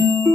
Preview.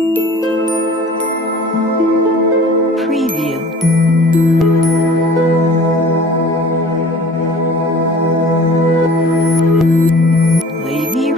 Levy.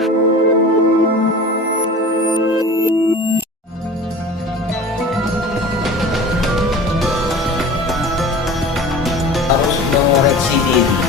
Harus mengoreksi diri.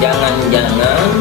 Jangan-jangan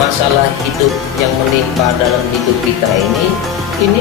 masalah hidup yang menimpa dalam hidup kita ini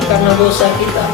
karena dosa kita.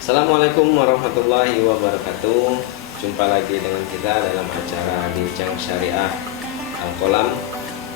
Assalamualaikum warahmatullahi wabarakatuh. Jumpa lagi dengan kita dalam acara Bincang Syariah Al-Qalam.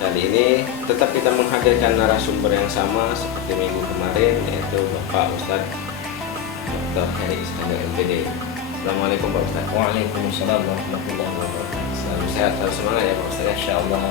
Kali ini tetap kita menghadirkan narasumber yang sama seperti minggu kemarin, yaitu Bapak Ustadz Dr. Heri Iskandar MPD. Assalamualaikum Pak Ustadz. Waalaikumsalam warahmatullahi wabarakatuh. Selalu sehat, selalu semangat ya Pak Ustadz. Insyaallah.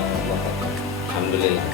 Alhamdulillah.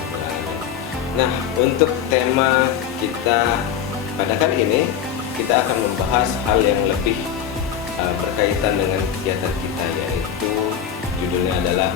Nah, untuk tema kita pada kali ini, kita akan membahas hal yang lebih berkaitan dengan kegiatan kita, yaitu judulnya adalah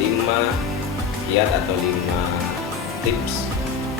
5 kiat atau 5 tips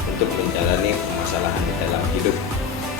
untuk menjalani permasalahan di dalam hidup.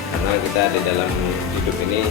Karena kita di dalam hidup ini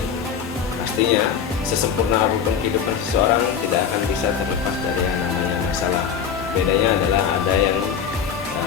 pastinya sesempurna apapun kehidupan seseorang tidak akan bisa terlepas dari yang namanya masalah. Bedanya adalah ada yang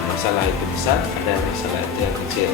masalah itu besar, ada yang masalah itu yang kecil.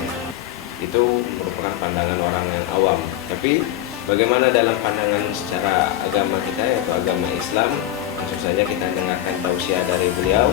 Itu merupakan pandangan orang yang awam. Tapi bagaimana dalam pandangan secara agama kita, yaitu agama Islam? Langsung saja kita dengarkan tausiah dari beliau.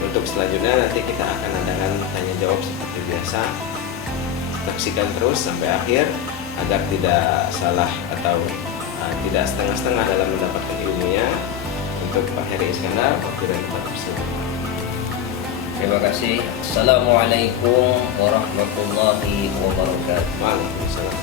Untuk selanjutnya nanti kita akan adakan tanya jawab seperti biasa. Saksikan terus sampai akhir agar tidak salah atau tidak setengah-setengah dalam mendapatkan ilmunya. Untuk Pak Heri Iskandar, waktu dan tempat tersebut. Terima kasih. Assalamualaikum warahmatullahi wabarakatuh. Waalaikumsalam.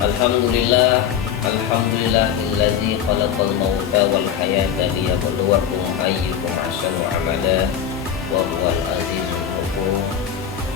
Alhamdulillah, alhamdulillahillazi khalaqal mauta wal hayata liyabluwakum ayyukum ahsanu amala wa huwal azizul ghafur.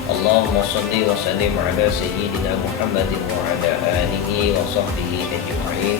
Allahumma shalli wa sallim ala sayyidina Muhammadin wa ala alihi wa sahbihi ajma'in.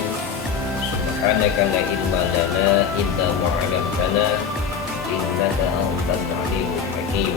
Subhanaka la ilma lana illa ma 'allamtana innaka antal alimul hakim.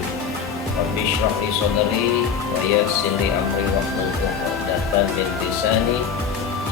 Rabbi shrah li sadri wa yassir li amri wahlul 'uqdatam min lisani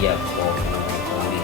yafqahu qawli.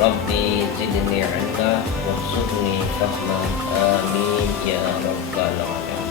Rabbi zidni 'ilma warzuqni fahma. Amin ya rabbal alamin.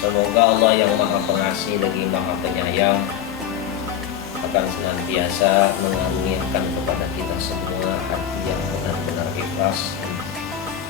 Semoga Allah yang Maha Pengasih lagi Maha Penyayang akan senantiasa mengaruniakan kepada kita semua hati yang benar-benar ikhlas,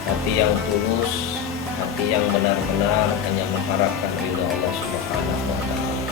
hati yang tulus, hati yang benar-benar hanya mengharapkan ridha Allah Subhanahu wa Ta'ala.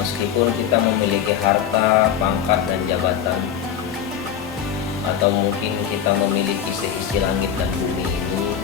Meskipun kita memiliki harta, pangkat dan jabatan, atau mungkin kita memiliki seisi langit dan bumi ini,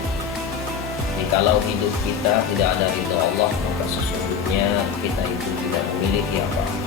jikalau hidup kita tidak ada ridha Allah, maka sesungguhnya kita itu tidak memiliki apa-apa.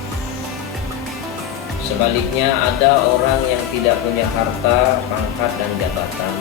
Sebaliknya, ada orang yang tidak punya harta, pangkat dan jabatan,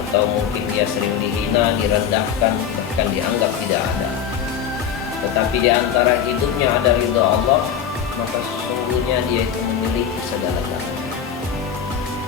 atau mungkin dia sering dihina, direndahkan, bahkan dianggap tidak ada. Tetapi di antara hidupnya ada ridha Allah, maka sesungguhnya dia itu memiliki segala-galanya.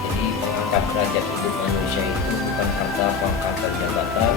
Jadi pengangkat derajat hidup manusia itu bukan harta, pangkat dan jabatan,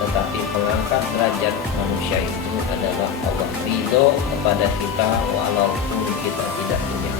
tetapi pengangkat derajat manusia itu adalah Allah ridho kepada kita walaupun kita tidak punya.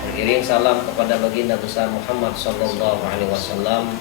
Beriring salam kepada baginda besar Muhammad sallallahu alaihi wasallam,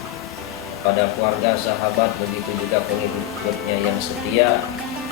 kepada keluarga, sahabat, begitu juga pengikutnya yang setia.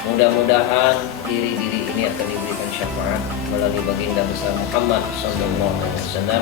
Mudah-mudahan diri-diri ini akan diberikan syafaat melalui baginda besar Muhammad sallallahu alaihi wasallam,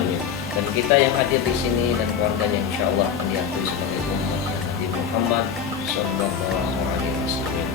dan kita yang hadir di sini dan keluarganya insyaallah akan diakui sebagai umat Nabi Muhammad sallallahu alaihi wasallam.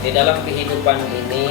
Di dalam kehidupan ini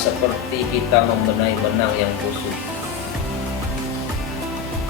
seperti kita membenahi benang yang kusut,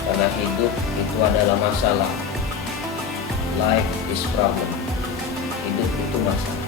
karena hidup itu adalah masalah. Life is problem. Hidup itu masalah.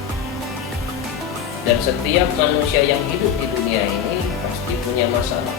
Dan setiap manusia yang hidup di dunia ini pasti punya masalah.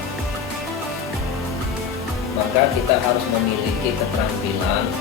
Maka kita harus memiliki keterampilan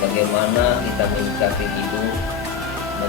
bagaimana kita menyikapi hidup,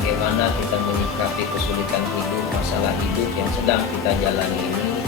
bagaimana kita menyikapi kesulitan hidup, masalah hidup yang sedang kita jalani ini,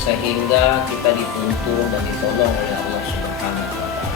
sehingga kita dituntun dan ditolong oleh Allah Subhanahu wa Ta'ala.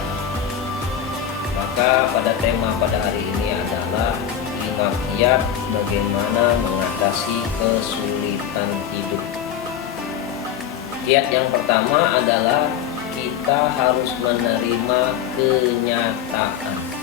Maka pada tema pada hari ini adalah 5 kiat bagaimana mengatasi kesulitan hidup. Kiat yang pertama adalah kita harus menerima kenyataan.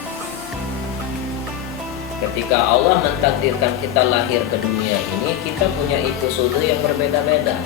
Ketika Allah mentakdirkan kita lahir ke dunia ini, kita punya episode yang berbeda-beda.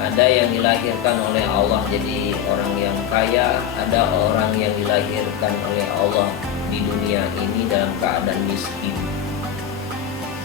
Ada yang dilahirkan oleh Allah jadi orang yang kaya, ada orang yang dilahirkan oleh Allah di dunia ini dalam keadaan miskin.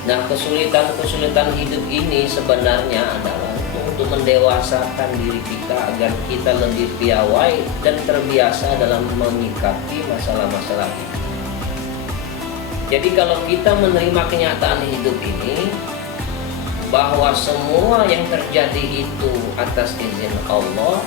Nah, kesulitan-kesulitan hidup ini sebenarnya adalah untuk mendewasakan diri kita agar kita lebih piawai dan terbiasa dalam menyikapi masalah-masalah hidup. Jadi kalau kita menerima kenyataan hidup ini, bahwa semua yang terjadi itu atas izin Allah,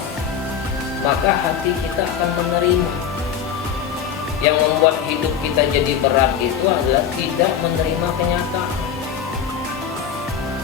maka hati kita akan menerima. Yang membuat hidup kita jadi berat itu adalah tidak menerima kenyataan.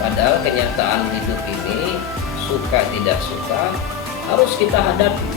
Padahal kenyataan hidup ini, suka tidak suka, harus kita hadapi.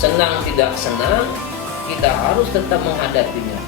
Senang tidak senang, kita harus tetap menghadapinya.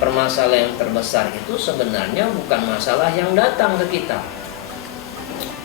Permasalahan yang terbesar itu sebenarnya bukan masalah yang datang ke kita.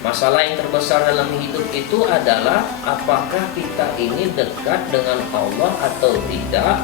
Masalah yang terbesar dalam hidup itu adalah apakah kita ini dekat dengan Allah atau tidak.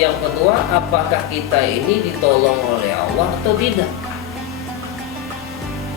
Yang kedua, apakah kita ini ditolong oleh Allah atau tidak.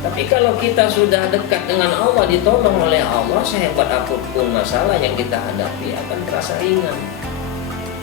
Tapi kalau kita sudah dekat dengan Allah, ditolong oleh Allah, sehebat apapun masalah yang kita hadapi akan terasa ringan.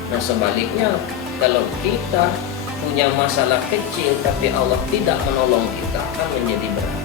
Nah, sebaliknya, kalau kita punya masalah kecil tapi Allah tidak menolong kita, akan menjadi berat.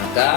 Maka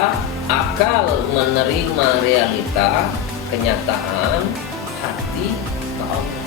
akal menerima realita, kenyataan, hati ke Allah.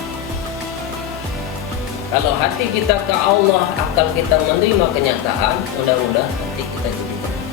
Kalau hati kita ke Allah, akal kita menerima kenyataan, mudah-mudahan hati kita jadi tenang.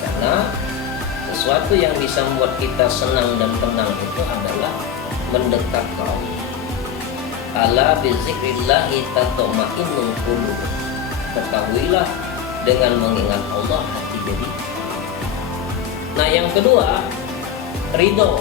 Karena sesuatu yang bisa membuat kita senang dan tenang itu adalah mendekat ke Allah. Ala bizikrillahi tatma'innul qulub. Ketahuilah dengan mengingat Allah hati jadi. Nah, yang kedua, ridho.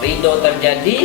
Ridho terjadi,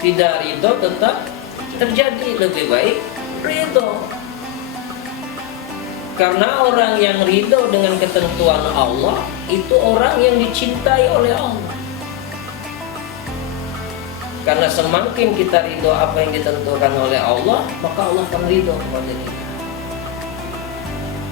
tidak ridho tetap terjadi. Lebih baik ridho. Karena orang yang ridho dengan ketentuan Allah itu orang yang dicintai oleh Allah. Karena semakin kita ridho apa yang ditentukan oleh Allah, maka Allah akan ridho kepada kita.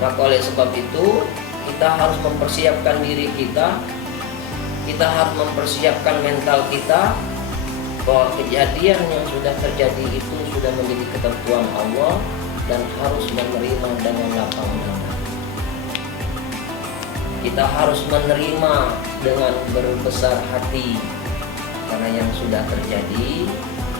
Maka oleh sebab itu kita harus mempersiapkan diri kita, kita harus mempersiapkan mental kita bahwa kejadian yang sudah terjadi itu sudah menjadi ketentuan Allah dan harus menerima dengan lapang dada. Kita harus menerima dengan berbesar hati. Karena yang sudah terjadi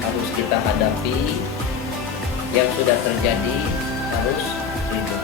harus kita hadapi, yang sudah terjadi harus ridho.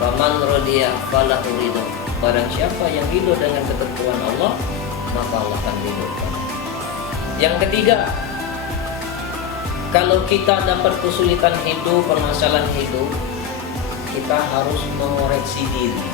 Faman radiya falahu ridho. Barang siapa yang ridho dengan ketentuan Allah, maka Allah akan ridho. Yang ketiga, kalau kita dapat kesulitan hidup, permasalahan hidup, kita harus mengoreksi diri.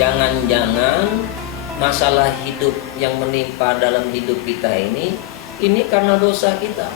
Jangan-jangan masalah hidup yang menimpa dalam hidup kita ini karena dosa kita,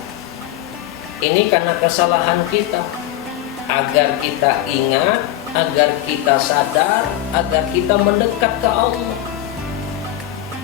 ini karena kesalahan kita. Agar kita ingat, agar kita sadar, agar kita mendekat ke Allah.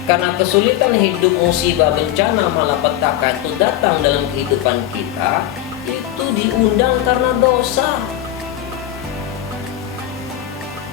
Karena kesulitan hidup, musibah, bencana, malapetaka itu datang dalam kehidupan kita, itu diundang karena dosa.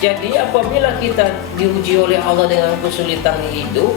Jadi apabila kita diuji oleh Allah dengan kesulitan hidup,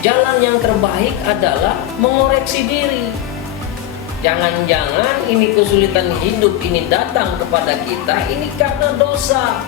jalan yang terbaik adalah mengoreksi diri. Jangan-jangan ini kesulitan hidup ini datang kepada kita ini karena dosa.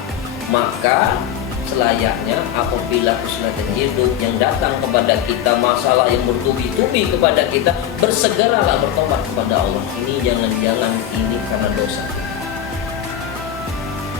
Maka selayaknya apabila kesulitan hidup yang datang kepada kita, masalah yang bertubi-tubi kepada kita, bersegeralah bertobat kepada Allah. Ini jangan-jangan ini karena dosa.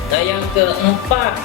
Nah, yang keempat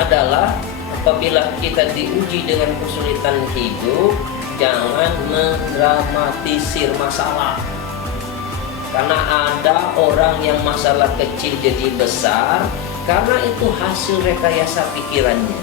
adalah apabila kita diuji dengan kesulitan hidup, jangan mendramatisir masalah. Karena ada orang yang masalah kecil jadi besar karena itu hasil rekayasa pikirannya.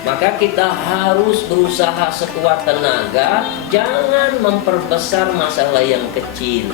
Maka kita harus berusaha sekuat tenaga, jangan memperbesar masalah yang kecil.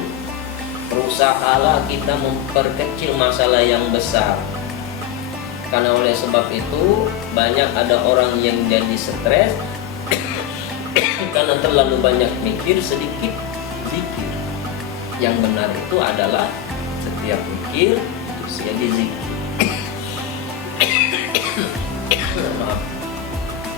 Berusahalah kita memperkecil masalah yang besar. Karena oleh sebab itu banyak ada orang yang jadi stres karena terlalu banyak mikir, sedikit zikir. Yang benar itu adalah setiap mikir itu jadi zikir.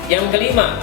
Yang kelima,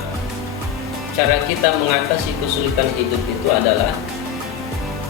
cara kita mengatasi kesulitan hidup itu adalah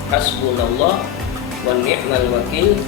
hasbunallah wa ni'mal wakil,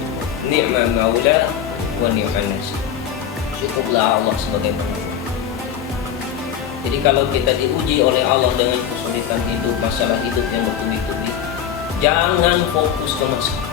ni'mal maula wa ni'mal nasir. Cukuplah Allah sebagai penolong. Jadi kalau kita diuji oleh Allah dengan kesulitan hidup, masalah hidup yang bertubi-tubi, jangan fokus ke masalah,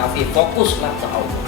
tapi fokuslah ke Allah.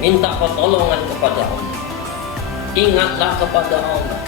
Minta pertolongan kepada Allah. Ingatlah kepada Allah.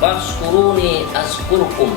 Fazkuruni azkurkum.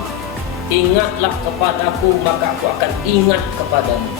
Ingatlah kepadaku, maka aku akan ingat kepadamu.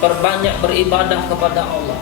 Perbanyak beribadah kepada Allah.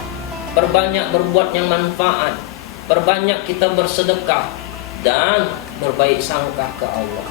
Perbanyak berbuat yang manfaat. Perbanyak kita bersedekah dan berbaik sangka ke Allah.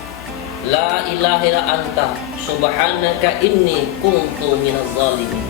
La ilaha illa anta subhanaka inni kuntu minadz zalimin.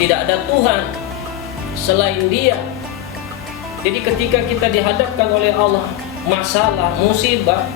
Tidak ada Tuhan selain Dia. Jadi ketika kita dihadapkan oleh Allah masalah, musibah,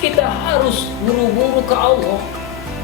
kita harus buru-buru ke Allah,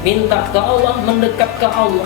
minta ke Allah, mendekat ke Allah,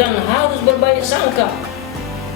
dan harus berbaik sangka.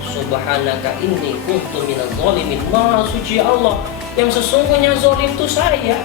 Subhanaka inni kuntu minadz zalimin. Maha suci Allah, yang sesungguhnya zalim itu saya.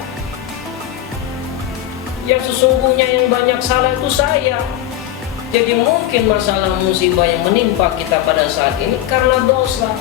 Yang sesungguhnya yang banyak salah itu saya. Jadi mungkin masalah musibah yang menimpa kita pada saat ini karena dosa.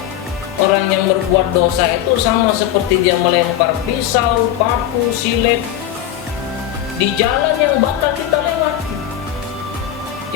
Orang yang berbuat dosa itu sama seperti dia melempar pisau, paku, silet di jalan yang bakal kita lewati.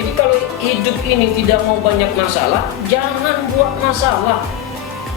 Jadi kalau hidup ini tidak mau banyak masalah, jangan buat masalah.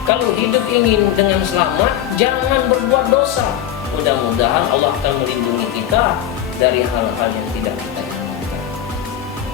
Kalau hidup ingin dengan selamat, jangan berbuat dosa. Mudah-mudahan Allah akan melindungi kita dari hal-hal yang tidak kita inginkan.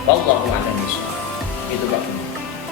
Wallahu a'lam bishawab. Itu Pak.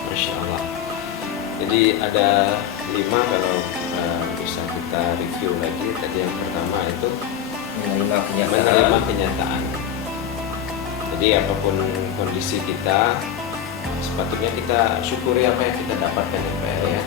Masya Allah. Jadi ada 5 kalau bisa kita review lagi. Tadi yang pertama itu menerima kenyataan. Jadi apapun kondisi kita, sepatutnya kita syukuri apa yang kita dapatkan ya.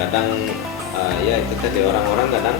Kadang ya itu tadi orang-orang kadang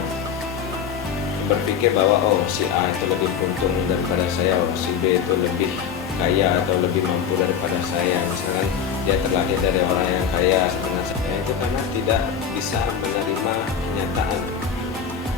berpikir bahwa oh si A itu lebih beruntung daripada saya, oh si B itu lebih kaya atau lebih mampu daripada saya. Misalkan dia terlahir dari orang yang kaya setengah saya, itu karena tidak bisa menerima kenyataan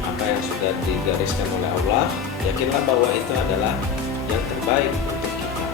apa yang sudah digariskan oleh Allah. Yakinlah bahwa itu adalah yang terbaik untuk kita.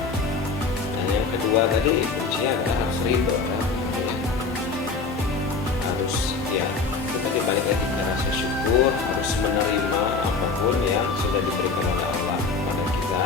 Dan yang kedua tadi kuncinya adalah harus ridho ya. Harus ya kita dibalik lagi ke rasa syukur, harus menerima apapun yang sudah diberikan oleh Allah kepada kita.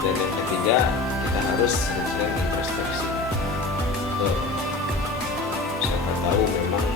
Dan yang ketiga, kita harus sering introspeksi. Siapa tahu memang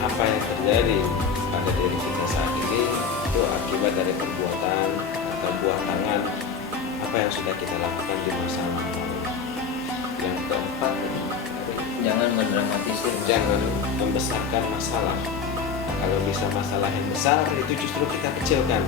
apa yang terjadi pada diri kita saat ini itu akibat dari perbuatan atau buah tangan apa yang sudah kita lakukan di masa lalu. Yang keempat, jangan mendramatisir, jangan membesarkan masalah. Kalau bisa masalah yang besar itu justru kita kecilkan.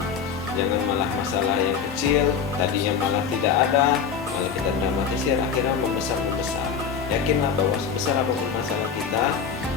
Jangan malah masalah yang kecil tadinya malah tidak ada, malah kita dramatisir, akhirnya membesar. Yakinlah bahwa sebesar apapun masalah kita,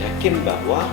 yakin bahwa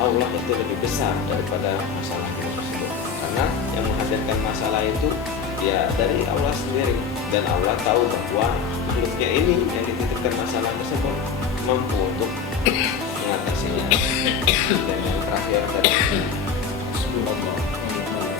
Allah itu lebih besar daripada masalah kita tersebut. Karena yang menghadirkan masalah itu ya dari Allah sendiri, dan Allah tahu bahwa makhluknya ini yang dititipkan masalah tersebut mampu untuk mengatasinya. Dan yang terakhir tadi,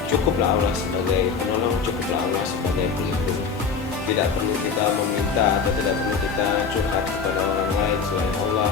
cukuplah Allah sebagai penolong, cukuplah Allah sebagai pelindung. Tidak perlu kita meminta atau tidak perlu kita curhat kepada orang lain selain Allah.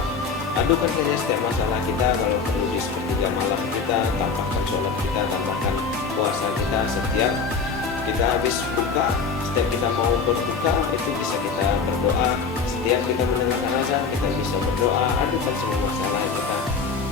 Adukan saja setiap masalah kita, kalau perlu di sepertiga malam kita, tambahkan sholat kita, tambahkan puasa kita. Setiap kita habis buka, setiap kita mau berbuka, itu bisa kita berdoa. Setiap kita mendengarkan azan, kita bisa berdoa. Adukan semua masalah kita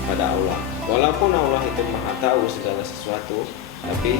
pada Allah. Walaupun Allah itu maha tahu segala sesuatu, Tapi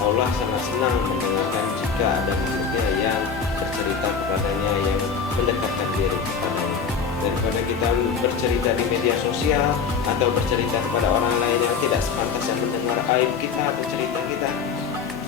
Allah sangat senang mendengarkan jika ada makhluknya yang bercerita kepadanya, yang mendekatkan diri kepadanya. Daripada kita bercerita di media sosial atau bercerita kepada orang lain yang tidak sepantasnya mendengar aib kita atau cerita kita,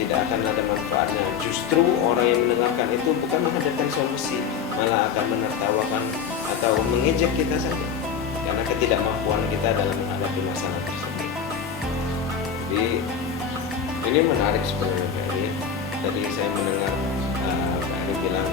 tidak akan ada manfaatnya. Justru orang yang mendengarkan itu bukan menghadirkan solusi, malah akan menertawakan atau mengejek kita saja karena ketidakmampuan kita dalam menghadapi masalah tersebut. Jadi ini menarik sebenarnya Pak Eri. Tadi saya mendengar Pak Eri bilang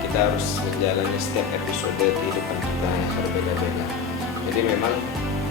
kita harus menjalani setiap episode kehidupan kita yang berbeda-beda. Jadi memang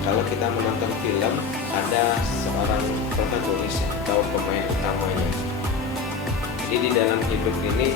kalau kita menonton film, ada seorang protagonis atau pemain utamanya. Jadi di dalam hidup ini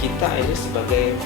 kita ini sebagai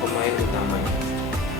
pemain utamanya.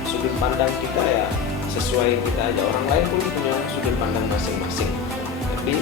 Sudut pandang kita ya sesuai kita aja. Orang lain pun punya sudut pandang masing-masing. Tapi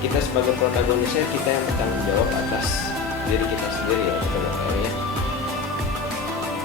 kita sebagai protagonisnya, kita yang bertanggung jawab atas diri kita sendiri ya, betul ya.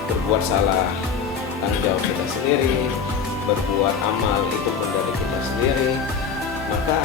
Berbuat salah, tanggung jawab kita sendiri. Berbuat amal itu pun dari kita sendiri. Maka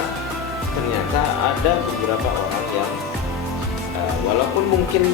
ternyata ada beberapa orang yang walaupun mungkin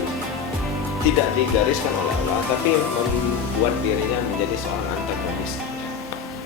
tidak digariskan oleh Allah, tapi membuat dirinya menjadi seorang antagonis,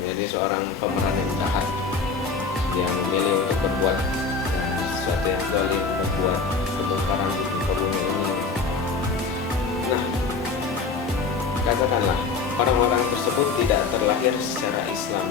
menjadi seorang pemeran yang jahat, yang memilih untuk berbuat sesuatu yang zalim, berbuat kemungkaran di muka bumi ini. Nah, katakanlah orang-orang tersebut tidak terlahir secara Islam.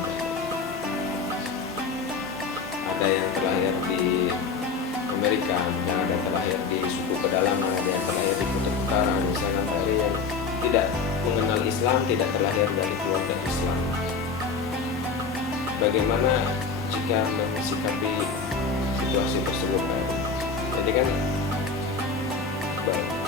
Ada yang terlahir di Amerika, yang ada terlahir di suku pedalaman, ada yang terlahir di kutub utara, misalkan ada yang tidak mengenal Islam, tidak terlahir dari keluarga Islam. Bagaimana jika mensikapi situasi tersebut? Jadi kan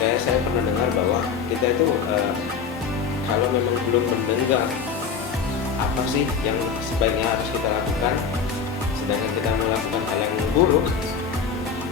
kayak saya pernah dengar bahwa kita itu kalau memang belum mendengar apa sih yang sebaiknya harus kita lakukan, sedangkan kita melakukan hal yang buruk,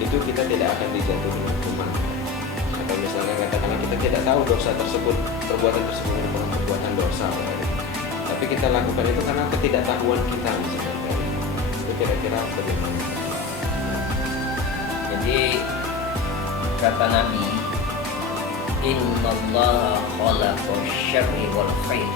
itu kita tidak akan dijatuhi hukuman. Atau misalnya katakanlah kita tidak tahu dosa tersebut, perbuatan tersebut merupakan perbuatan dosa, tapi kita lakukan itu karena ketidaktahuan kita misalnya. Itu kira-kira bagaimana? Jadi kata Nabi, Innallaha khalaqash syarri wal khair.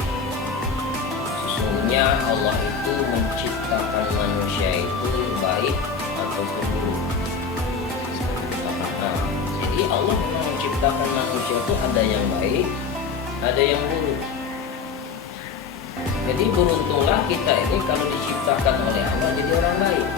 Sesungguhnya Allah itu menciptakan manusia itu baik ataupun buruk. Jadi Allah memang menciptakan manusia itu ada yang baik, ada yang buruk. Jadi beruntunglah kita ini kalau diciptakan oleh Allah jadi orang baik.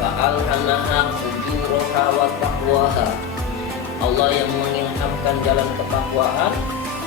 Fa'alhamaha fujuraha wa taqwaha. Allah yang mengilhamkan jalan ketakwaan,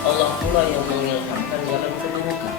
Allah pula yang mengilhamkan jalan keburukan.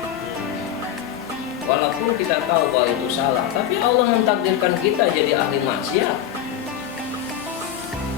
Walaupun kita tahu bahwa itu salah, tapi Allah mentakdirkan kita jadi ahli maksiat.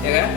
Ya kan?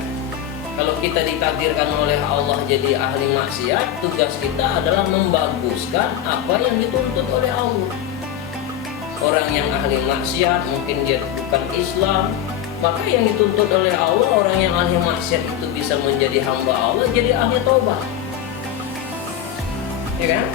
Kalau kita ditakdirkan oleh Allah jadi ahli maksiat, tugas kita adalah membaguskan apa yang dituntut oleh Allah. Orang yang ahli maksiat mungkin dia bukan Islam, maka yang dituntut oleh Allah, orang yang ahli maksiat itu bisa menjadi hamba Allah, jadi ahli taubat. Ya kan?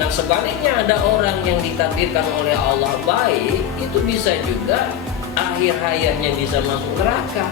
Nah sebaliknya ada orang yang ditakdirkan oleh Allah baik, itu bisa juga akhir hayatnya bisa masuk neraka.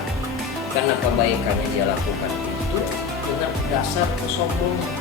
Karena kebaikannya dia lakukan itu dengan dasar kesombongan.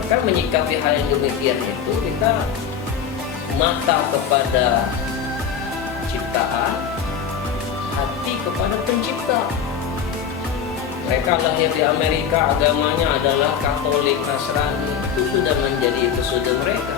Maka menyikapi hal yang demikian itu kita mata kepada ciptaan, hati kepada pencipta. Mereka lahir di Amerika, agamanya adalah Katolik, Nasrani, itu sudah menjadi episode mereka.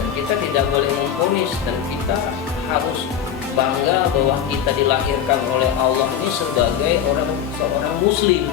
Dan kita tidak boleh memvonis, dan kita harus bangga bahwa kita dilahirkan oleh Allah ini sebagai seorang muslim.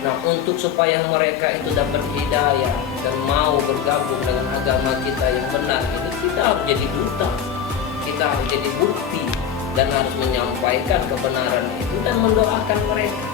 Nah, untuk supaya mereka itu dapat hidayah dan mau bergabung dengan agama kita yang benar ini, kita harus jadi duta, kita harus jadi bukti, dan harus menyampaikan kebenaran itu dan mendoakan mereka.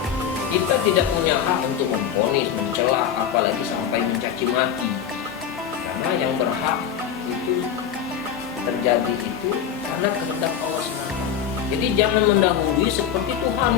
Kita tidak punya hak untuk memvonis, mencela, apalagi sampai mencaci maki. Karena yang berhak itu terjadi itu karena kehendak Allah SWT. Jadi jangan mendahului seperti Tuhan.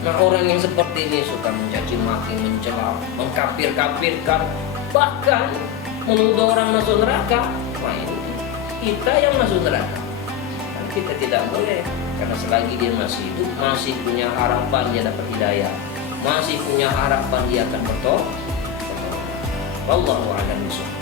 Nah, orang yang seperti ini suka mencaci maki, mencela, mengkafir-kafirkan, bahkan menuduh orang masuk neraka. Wah, ini kita yang masuk neraka. kita tidak boleh, karena selagi dia masih hidup, masih punya harapan dia dapat hidayah, masih punya harapan dia akan bertobat. Wallahu a'lam bishawab.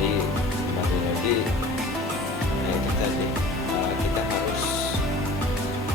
Jadi kembali lagi, nah itu tadi, kita harus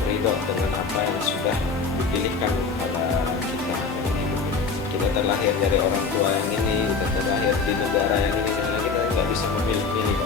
ridho dengan apa yang sudah dipilihkan kepada kita pada hidup ini. Kita terlahir dari orang tua yang ini, kita terlahir di negara yang ini, misalnya kita nggak bisa memilih-milih,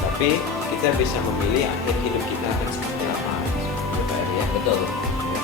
tapi kita bisa memilih akhir hidup kita akan seperti apa, ya Pak Eri, ya. Betul. Ya.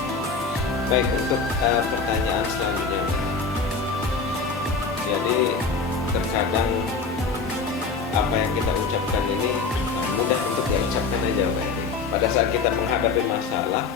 Baik, untuk pertanyaan selanjutnya, Pak. Jadi terkadang apa yang kita ucapkan ini mudah untuk diucapkan aja, Pak Eri. Pada saat kita menghadapi masalah,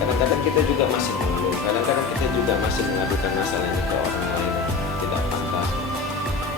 kadang-kadang kita juga masih mengeluh, kadang-kadang kita juga masih mengadukan masalah ini ke orang lain yang tidak pantas.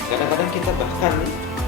Kadang-kadang kita bahkan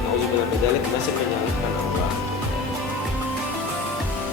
na'udzubillah min dzalik masih menyalahkan Allah.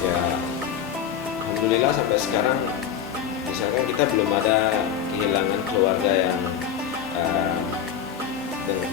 Ya, alhamdulillah sampai sekarang, misalkan kita belum ada kehilangan keluarga yang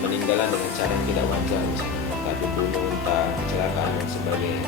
meninggalan dengan cara yang tidak wajar, misalnya entah dibunuh, entah kecelakaan dan sebagainya.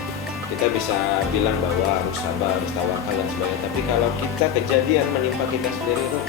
Kita bisa bilang bahwa harus sabar, harus tawakal dan sebagainya. Tapi kalau kita kejadian menimpa kita sendiri itu,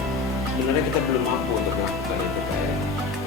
sebenarnya kita belum mampu untuk melakukan itu, Pak Eri.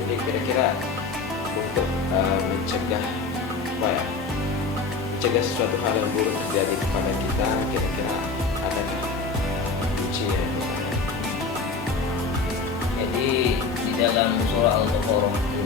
Jadi kira-kira untuk mencegah apa ya? Mencegah sesuatu hal yang buruk terjadi kepada kita, kira-kira adakah kuncinya? Jadi di dalam surah Al-Baqarah itu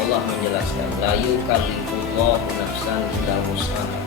Allah menjelaskan, la yukallifullahu nafsan illa wus'aha.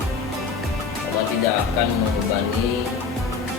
Allah tidak akan membebani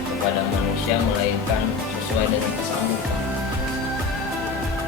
kepada manusia melainkan sesuai dengan kesanggupan.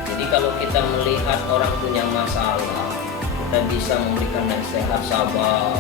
Jadi kalau kita melihat orang punya masalah, kita bisa memberikan nasihat, sabar.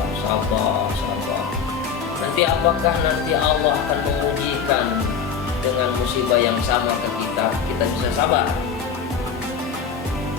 Nanti apakah nanti Allah akan mengujikan dengan musibah yang sama ke kita bisa sabar?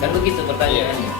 Kan begitu pertanyaannya.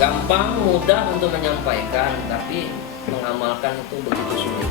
Gampang, mudah untuk menyampaikan, tapi mengamalkan itu begitu sulit.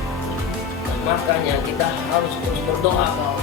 Nah, makanya kita harus terus berdoa,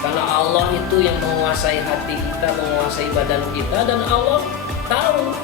karena Allah itu yang menguasai hati kita, menguasai badan kita, dan Allah tahu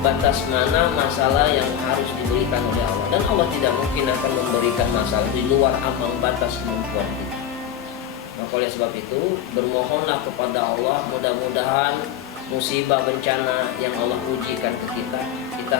batas mana masalah yang harus diberikan oleh Allah, dan Allah tidak mungkin akan memberikan masalah di luar ambang batas kemampuan kita. Maka oleh sebab itu bermohonlah kepada Allah, mudah-mudahan musibah bencana yang Allah ujikan ke kita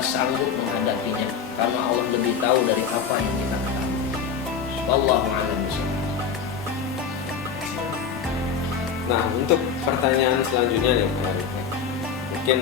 sanggup menghadapinya, karena Allah lebih tahu dari apa yang kita ketahui. Wallahu a'lam bishawab. Nah, untuk pertanyaan selanjutnya nih, Pak Eri, mungkin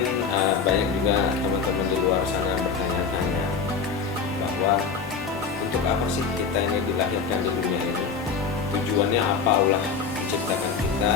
banyak juga teman-teman di luar sana bertanya-tanya bahwa untuk apa sih kita ini dilahirkan di dunia ini? Tujuannya apa Allah menciptakan kita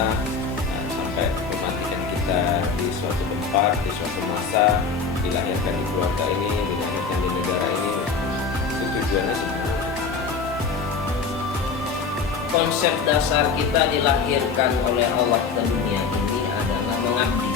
sampai mematikan kita di suatu tempat, di suatu masa, dilahirkan di keluarga ini, dilahirkan di negara ini? Itu tujuannya sebenarnya. Konsep dasar kita dilahirkan oleh Allah ke dunia ini adalah mengabdi.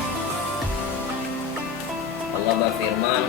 Allah berfirman,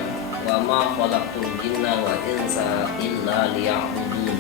wa ma khalaqtul jinna wal insa illa liya'budun.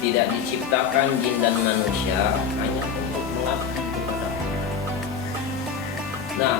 Tidak diciptakan jin dan manusia hanya untuk mengabdi kepada Allah. Nah,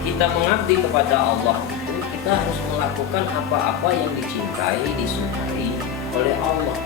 kita mengabdi kepada Allah itu kita harus melakukan apa-apa yang dicintai, disukai oleh Allah,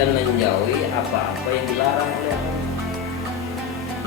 dan menjauhi apa-apa yang dilarang oleh Allah.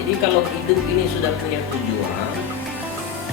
Jadi kalau hidup ini sudah punya tujuan,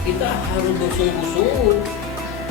kita harus bersungguh-sungguh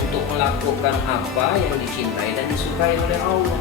untuk melakukan apa yang dicintai dan disukai oleh Allah,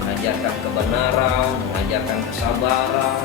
mengajarkan kebenaran, mengajarkan kesabaran,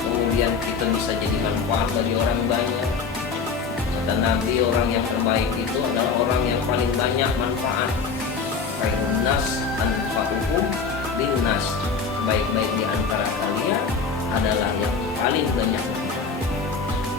kemudian kita bisa jadi manfaat bagi orang banyak. Kata Nabi, orang yang terbaik itu adalah orang yang paling banyak manfaat. Khairun nas anfa'uhum linnas. Baik-baik di antara kalian adalah yang paling banyak manfaat.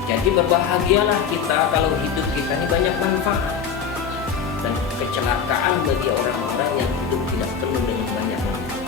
Jadi berbahagialah kita kalau hidup kita ini banyak manfaat, dan kecelakaan bagi orang-orang yang hidup tidak penuh dengan banyak manfaat.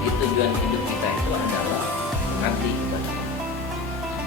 Itu tujuan hidup kita itu adalah mengabdi kepada Allah.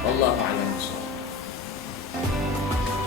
Wallahu a'lam bishawab.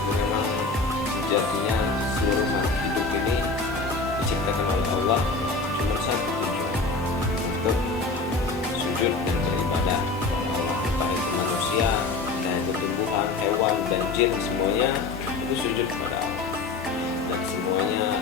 Memang sejatinya seluruh makhluk hidup ini diciptakan oleh Allah cuma satu tujuan, untuk sujud dan beribadah kepada Allah. Entah itu manusia, entah itu tumbuhan, hewan dan jin, semuanya itu sujud kepada Allah. namanya,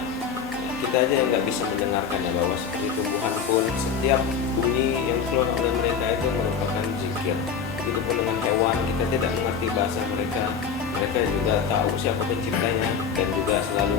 kita aja yang nggak bisa mendengarkannya, bahwa seperti tumbuhan pun setiap bunyi yang keluar oleh mereka itu merupakan zikir. Begitupun dengan hewan, kita tidak mengerti bahasa mereka, mereka juga tahu siapa penciptanya dan juga selalu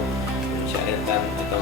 mensyairkan atau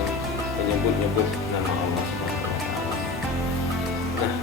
menyebut-nyebut nama Allah Subhanahu wa Ta'ala. Nah,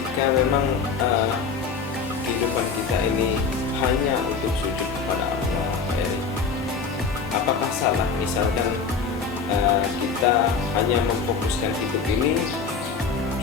jika memang kehidupan kita ini hanya untuk sujud kepada Allah, apakah salah misalkan kita hanya memfokuskan hidup ini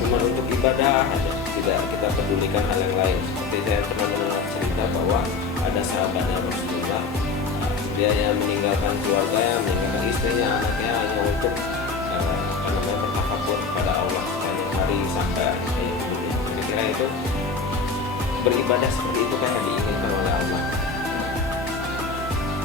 cuma untuk ibadah aja, tidak kita pedulikan hal yang lain? Seperti saya pernah mendengar cerita bahwa ada sahabatnya Rasulullah, dia yang meninggalkan keluarganya, meninggalkan istrinya, anaknya hanya untuk bertafakur kepada Allah sepanjang hari sampai akhir hidupnya. Kira-kira itu beribadah seperti itu kan yang diinginkan oleh Allah.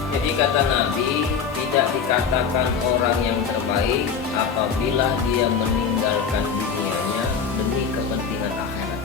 Jadi kata Nabi, tidak dikatakan orang yang terbaik apabila dia meninggalkan dunianya demi kepentingan akhirat.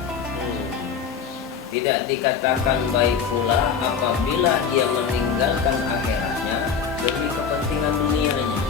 Tidak dikatakan baik pula apabila dia meninggalkan akhiratnya demi kepentingan dunianya.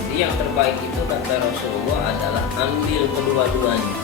Jadi yang terbaik itu kata Rasulullah adalah ambil kedua-duanya,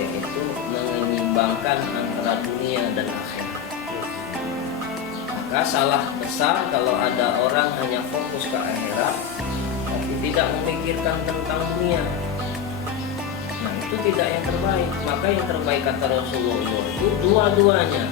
yaitu menyeimbangkan antara dunia dan akhirat. Maka salah besar kalau ada orang hanya fokus ke akhirat tapi tidak memikirkan tentang dunia. Nah, itu tidak yang terbaik. Maka yang terbaik kata Rasulullah itu dua-duanya.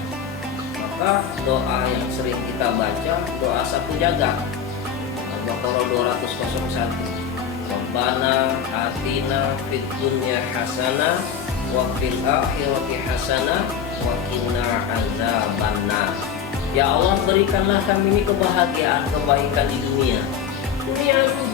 Maka doa yang sering kita baca, doa sapu jagat, Al-Baqarah 201. Rabbana atina fid dunya hasanah wa fil akhirati hasanah wa qina adzabannar. Ya Allah, berikanlah kami ini kebahagiaan, kebaikan di dunia. Dunia itu.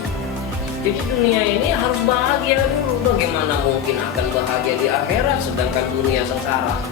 Jadi dunia ini harus bahagia dulu. Bagaimana mungkin akan bahagia di akhirat sedangkan dunia sengsara?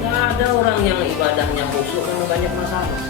Tidak ada orang yang ibadahnya khusyuk karena banyak masalah.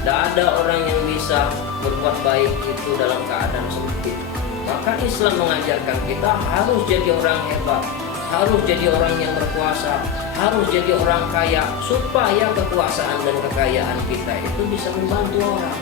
Tidak ada orang yang bisa berbuat baik itu dalam keadaan sempit. Maka Islam mengajarkan kita harus jadi orang hebat, harus jadi orang yang berkuasa, harus jadi orang kaya, supaya kekuasaan dan kekayaan kita itu bisa membantu orang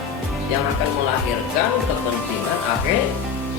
yang akan melahirkan kepentingan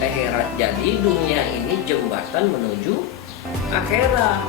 akhirat. Jadi dunia ini jembatan menuju akhirat.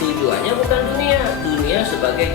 Tujuannya bukan dunia sebagai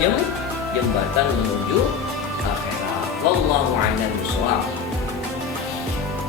jembatan menuju akhirat. Wallahu a'lam bishawab.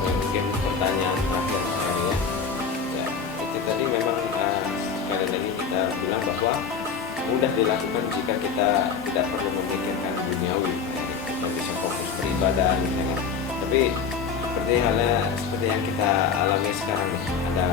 Mungkin pertanyaan terakhir saya ya, itu tadi memang sekali lagi kita bilang bahwa mudah dilakukan jika kita tidak perlu memikirkan duniawi, kita bisa fokus beribadah ya kan? Tapi seperti yang kita alami sekarang nih, ada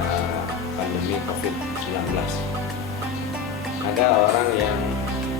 pandemi COVID-19, ada orang yang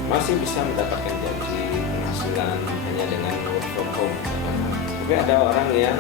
masih bisa mendapatkan janji penghasilan hanya dengan work from home, tapi ada orang yang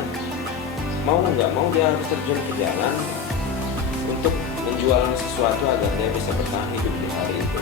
mau nggak mau dia harus terjun ke jalan untuk menjual sesuatu agar dia bisa bertahan hidup di hari itu.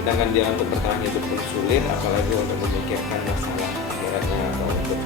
Sedangkan dia untuk bertahan hidup pun sulit, apalagi untuk memikirkan masalah akhiratnya atau untuk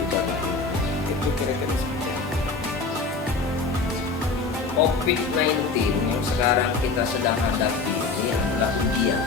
ibadahnya. Itu kira-kira seperti apa? COVID-19 yang sekarang kita sedang hadapi ini adalah ujian.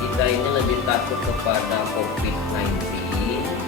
Kita ini lebih takut kepada COVID-19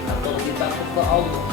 atau lebih takut ke Allah?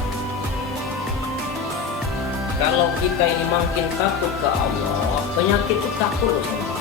Kalau kita ini makin takut ke Allah, penyakit itu takut sama Allah.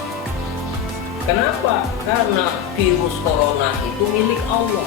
Kenapa? Karena virus corona itu milik Allah.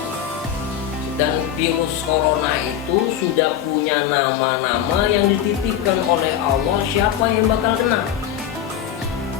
Dan virus corona itu sudah punya nama-nama yang dititipkan oleh Allah siapa yang bakal kena.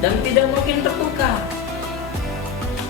Dan tidak mungkin tertukar.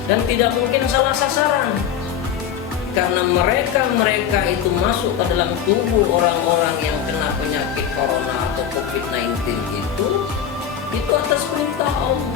Dan tidak mungkin salah sasaran. Karena mereka itu masuk ke dalam tubuh orang-orang yang kena penyakit corona atau COVID-19 itu atas perintah Allah.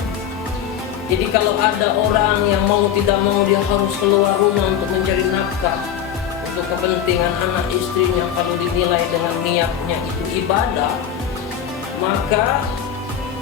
Jadi kalau ada orang yang mau tidak mau dia harus keluar rumah untuk mencari nafkah untuk kepentingan anak istrinya, kalau dinilai dengan niatnya itu ibadah, maka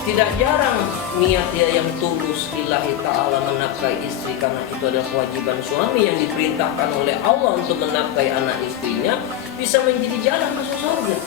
tidak jarang niat dia yang tulus lillahi ta'ala menafkahi istri, karena itu adalah kewajiban suami yang diperintahkan oleh Allah untuk menafkahi anak istrinya, bisa menjadi jalan masuk surga.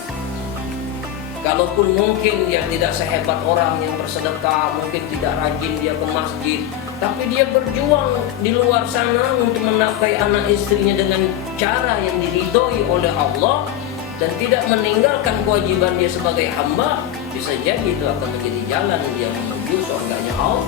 Kalaupun mungkin dia tidak sehebat orang yang bersedekah, mungkin tidak rajin dia ke masjid, tapi dia berjuang di luar sana untuk menafkahi anak istrinya dengan cara yang diridhoi oleh Allah dan tidak meninggalkan kewajiban dia sebagai hamba, bisa jadi itu akan menjadi jalan dia menuju surganya Allah.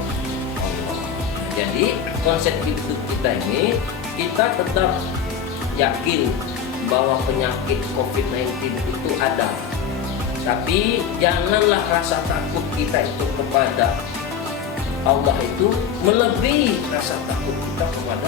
Jadi konsep hidup kita ini, kita tetap yakin bahwa penyakit COVID-19 itu ada, tapi janganlah rasa takut kita itu kepada Allah itu melebihi rasa takut kita kepada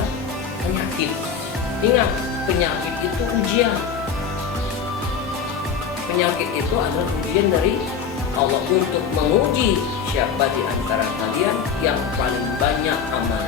penyakit. Ingat, penyakit itu ujian. Penyakit itu adalah ujian dari Allah untuk menguji siapa di antara kalian yang paling banyak amal.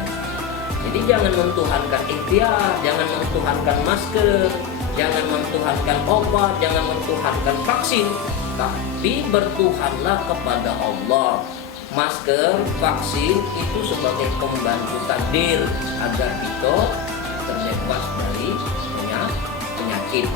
Jadi jangan mentuhankan ikhtiar, jangan mentuhankan masker, jangan mentuhankan obat, jangan mentuhankan vaksin, tapi bertuhanlah kepada Allah. Masker, vaksin itu sebagai pembantu takdir agar kita terbebas dari penyakit.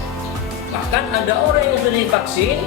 Bahkan ada orang yang sudah divaksin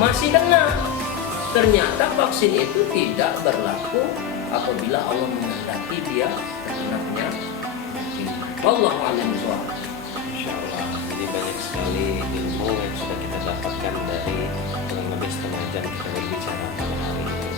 masih kena. Ternyata vaksin itu tidak berlaku apabila Allah menghendaki dia terkena penyakit. Wallahu a'lam bishawab. Insyaallah, jadi banyak sekali ilmu yang sudah kita dapatkan dari kurang lebih setengah jam kita berbicara pada hari ini.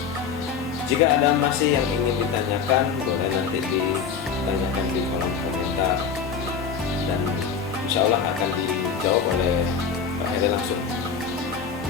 Jika ada masih yang ingin ditanyakan, boleh nanti ditanyakan di kolom komentar dan insya Allah akan dijawab oleh Pak Heri langsung.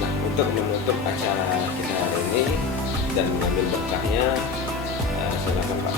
Nah, untuk menutup acara kita hari ini dan mengambil berkahnya, silakan Pak.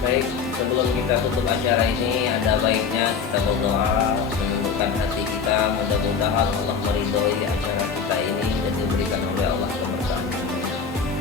Baik, sebelum kita tutup acara ini, ada baiknya kita berdoa menundukkan hati kita. Mudah-mudahan Allah meridhoi acara kita ini dan diberikan oleh Allah keberkahan.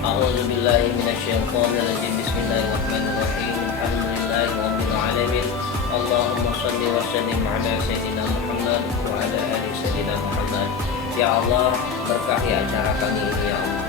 A'udzubillahi minasyaitonirrajim. Bismillahirrahmanirrahim. Alhamdulillahirabbil alamin. Allahumma shalli wa sallim ala sayyidina Muhammad wa ala ali sayyidina Muhammad. Ya Allah, berkahi acara kami ini ya Allah.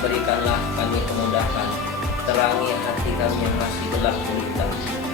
Berikanlah kami kemudahan, terangi hati kami yang masih gelap gulita,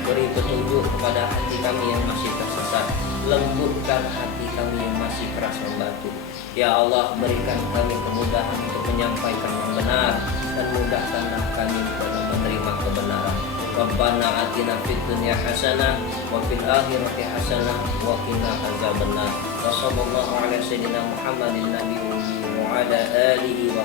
beri petunjuk kepada hati kami yang masih tersesat, lembutkan hati kami yang masih keras membatu. Ya Allah, berikan kami kemudahan untuk menyampaikan yang benar dan mudahkanlah kami dalam menerima kebenaran. Rabbana atina fid dunya hasanah wa fil akhirati hasanah wa qina azabannar. Wa sallallahu ala sayyidina Muhammadin nabiyyi wa ala alihi wa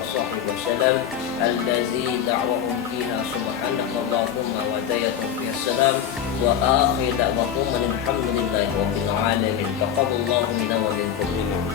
sahbihi wasallam allazi da'wahum fiha subhanaka Allahumma wa dayatun fiha salam wa akhir da'wahum alhamdulillahi rabbil alamin. Taqabbalallahu minna wa minkum.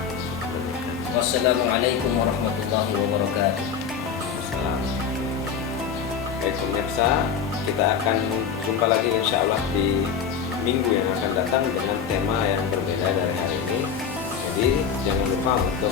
Wassalamualaikum warahmatullahi wabarakatuh. Baik pemirsa, kita akan jumpa lagi insya Allah di minggu yang akan datang dengan tema yang berbeda dari hari ini. Jadi jangan lupa untuk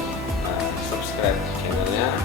subscribe channelnya.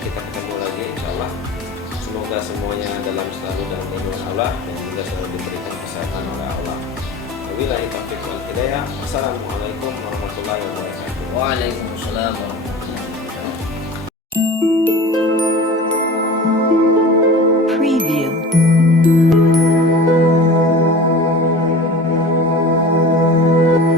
Kita ketemu lagi insya Allah. Semoga semuanya selalu dalam lindungan Allah dan juga selalu diberikan kesehatan oleh Allah. Wabillahi taufiq wal hidayah. Wassalamualaikum warahmatullahi wabarakatuh. Waalaikumsalam warahmatullahi wabarakatuh. Preview.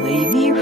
Review.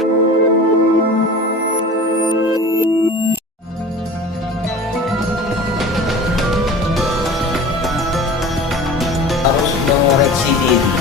Harus mengoreksi diri.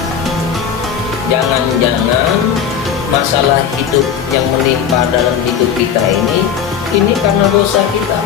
Jangan-jangan masalah hidup yang menimpa dalam hidup kita ini karena dosa kita.